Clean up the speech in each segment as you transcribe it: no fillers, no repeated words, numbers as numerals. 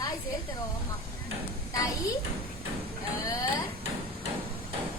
Hai dễ từ rồi mà đấy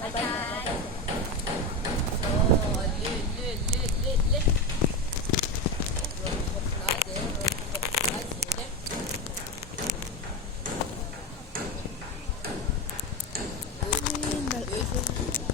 bye bye rồi lên rồi một cái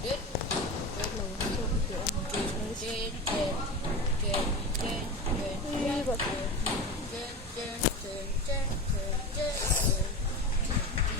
dễ rồi một cái dễ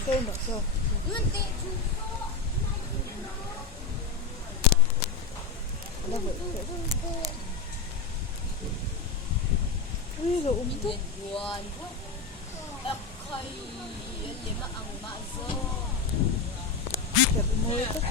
Game 봤어. 이거 엄청 buồn quá khay lấy mà ăn mà dơ đẹp môi tức.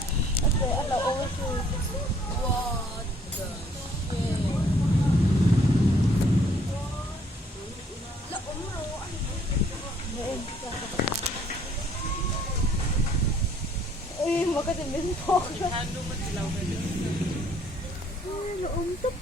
Ăn là ô chứ. what the shit là ốm rồi Em. Ê, mà cái gì miếng thô. Nó ốm tức.